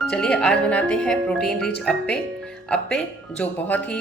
चलिए आज बनाते हैं प्रोटीन रिच अप्पे। अप्पे जो बहुत ही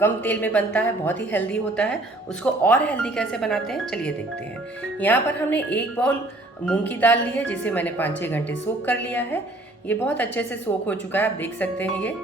कम तेल में बनता है, बहुत ही हेल्दी होता है। उसको और हेल्दी कैसे बनाते हैं चलिए देखते हैं। यहाँ पर हमने 1 बाउल मूंग की दाल ली है, जिसे मैंने 5-6 घंटे सोख कर लिया है। ये बहुत अच्छे से सोख हो चुका है, आप देख सकते हैं ये।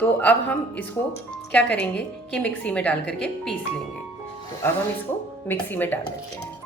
तो अब हम इसको क्या करेंगे कि मिक्सी में डाल करके पीस लेंगे। तो अब हम इसको मिक्सी में डाल देते हैं।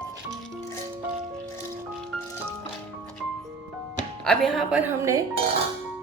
अब यहाँ पर हमने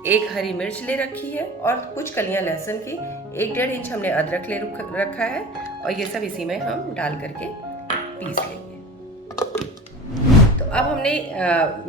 1 हरी मिर्च ले रखी है और कुछ कलियां लहसुन की, 1-1.5 इंच हमने अदरक ले रखा है और ये सब इसी में हम डाल करके पीस लेंगे। तो अब हमने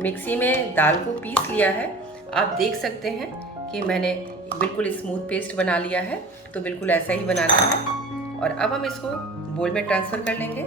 मिक्सी में दाल को पीस लिया है। आप देख सकते हैं कि मैंने बिल्कुल स्मूथ पेस्ट बना लिया है। तो बिल्कुल ऐसा ही बनाना है और अब हम इसको बोल में ट्रांसफ़र कर लेंगे।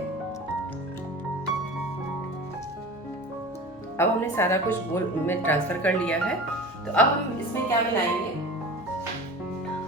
अब हमने सारा कुछ बोल में ट्रांसफ़र कर लिया है। तो अब हम इसमें क्या मिलाएंगे,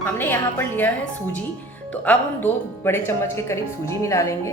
हमने यहाँ पर लिया है सूजी। तो अब हम 2 बड़े चम्मच के करीब सूजी मिला लेंगे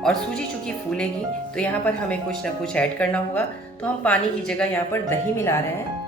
और सूजी चूंकि फूलेगी तो यहाँ पर हमें कुछ ना कुछ ऐड करना होगा। तो हम पानी की जगह यहाँ पर दही मिला रहे हैं।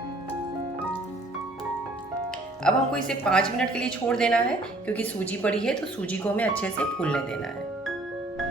अब हमको इसे 5 मिनट के लिए छोड़ देना है, क्योंकि सूजी पड़ी है तो सूजी को हमें अच्छे से फूलने देना है।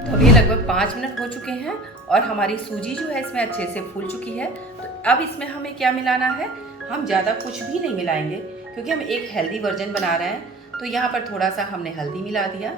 तो अब ये लगभग 5 मिनट हो चुके हैं और हमारी सूजी जो है इसमें अच्छे से फूल चुकी है। तो अब इसमें हमें क्या मिलाना है, हम ज़्यादा कुछ भी नहीं मिलाएंगे क्योंकि हम एक हेल्दी वर्जन बना रहे हैं। तो यहाँ पर थोड़ा सा हमने हल्दी मिला दिया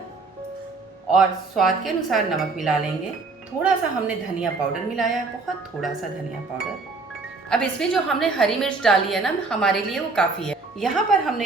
और स्वाद के अनुसार नमक मिला लेंगे। थोड़ा सा हमने धनिया पाउडर मिलाया है, बहुत थोड़ा सा धनिया पाउडर। अब इसमें जो हमने हरी मिर्च डाली है ना, हमारे लिए वो काफ़ी है। यहाँ पर हमने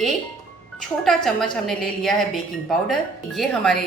1 छोटा चम्मच हमने ले लिया है बेकिंग पाउडर। ये हमारे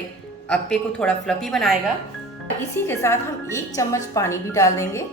अप्पे को थोड़ा फ्लफी बनाएगा। इसी के साथ हम 1 चम्मच पानी भी डाल देंगे।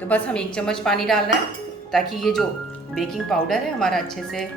तो बस हम 1 चम्मच पानी डाल रहे हैं ताकि ये जो बेकिंग पाउडर है हमारा अच्छे से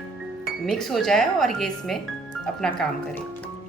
मिक्स हो जाए और ये इसमें अपना काम करे।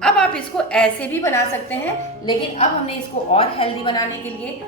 अब आप इसको ऐसे भी बना सकते हैं, लेकिन अब हमने इसको और हेल्दी बनाने के लिए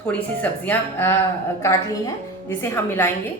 थोड़ी सी सब्जियां काट ली हैं जिसे हम मिलाएंगे।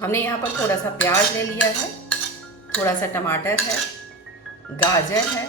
हमने यहाँ पर थोड़ा सा प्याज ले लिया है, थोड़ा सा टमाटर है, गाजर है,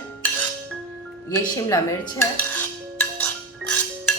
ये शिमला मिर्च है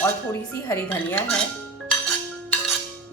और थोड़ी सी हरी धनिया है।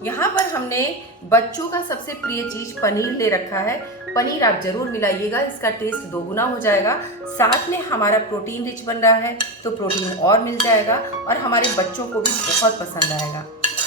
यहाँ पर हमने बच्चों का सबसे प्रिय चीज पनीर ले रखा है। पनीर आप जरूर मिलाइएगा, इसका टेस्ट 2 गुना हो जाएगा। साथ में हमारा प्रोटीन रिच बन रहा है तो प्रोटीन और मिल जाएगा और हमारे बच्चों को भी बहुत पसंद आएगा।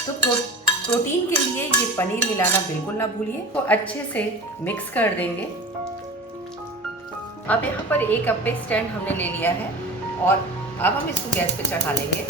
तो प्रोटीन के लिए ये पनीर मिलाना बिल्कुल ना भूलिए। तो अच्छे से मिक्स कर देंगे। अब यहाँ पर 1 अप्पे स्टैंड हमने ले लिया है और अब हम इसको गैस पे चढ़ा लेंगे।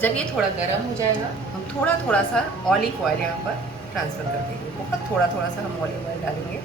जब ये थोड़ा गर्म हो जाएगा हम थोड़ा सा ऑलिव ऑयल यहाँ पर ट्रांसफ़र कर देंगे। बहुत थोड़ा सा हम ऑलिव ऑयल डालेंगे।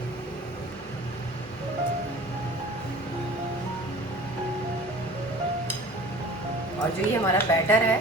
और जो ये हमारा बैटर है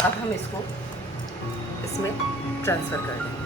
अब हम इसको इसमें ट्रांसफ़र कर देंगे।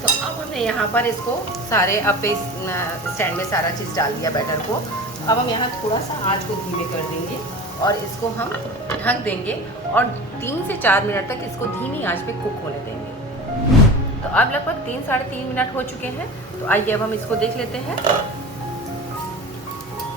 तो अब हमने यहाँ पर इसको सारे अप्पे स्टैंड में सारा चीज़ डाल दिया बैटर को। अब हम यहाँ थोड़ा सा आंच को धीमे कर देंगे और इसको हम ढक देंगे और 3 से 4 मिनट तक इसको धीमी आंच पे कुक होने देंगे। तो अब लगभग 3-3.5 मिनट हो चुके हैं। तो आइए अब हम इसको देख लेते हैं।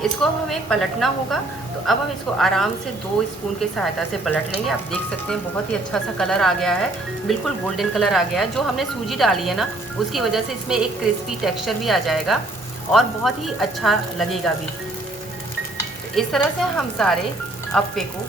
इसको अब हमें पलटना होगा। तो अब हम इसको आराम से 2 स्पून की सहायता से पलट लेंगे। आप देख सकते हैं बहुत ही अच्छा सा कलर आ गया है, बिल्कुल गोल्डन कलर आ गया है। जो हमने सूजी डाली है ना, उसकी वजह से इसमें एक क्रिस्पी टेक्सचर भी आ जाएगा और बहुत ही अच्छा लगेगा भी। तो इस तरह से हम सारे अप्पे को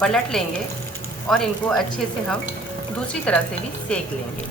पलट लेंगे और इनको अच्छे से हम दूसरी तरफ से भी सेक लेंगे।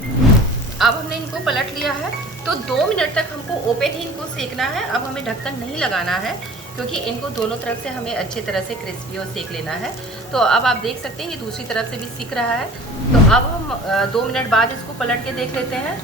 अब हमने इनको पलट लिया है तो 2 मिनट तक हमको ओपन ही इनको सेकना है। अब हमें ढक्कन नहीं लगाना है क्योंकि इनको दोनों तरफ से हमें अच्छी तरह से क्रिस्पी और सेक लेना है। तो अब आप देख सकते हैं कि दूसरी तरफ से भी सीख रहा है। तो अब हम 2 मिनट बाद इसको पलट के देख लेते हैं।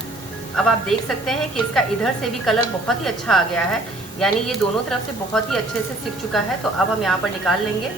अब आप देख सकते हैं कि इसका इधर से भी कलर बहुत ही अच्छा आ गया है, यानी ये दोनों तरफ से बहुत ही अच्छे से सिक चुका है। तो अब हम यहाँ पर निकाल लेंगे।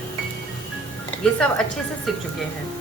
ये सब अच्छे से सिक चुके हैं।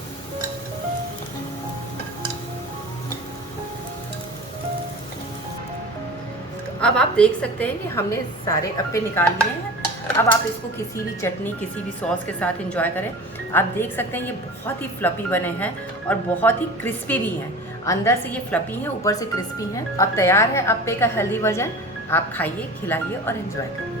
तो अब आप देख सकते हैं कि हमने सारे अप्पे निकाल लिए हैं। अब आप इसको किसी भी चटनी, किसी भी सॉस के साथ एंजॉय करें। आप देख सकते हैं ये बहुत ही फ्लफी बने हैं और बहुत ही क्रिस्पी भी हैं। अंदर से ये फ्लफी हैं, ऊपर से क्रिस्पी हैं। अब तैयार है अप्पे का हेल्दी वर्जन। आप खाइए, खिलाइए और एंजॉय करिए।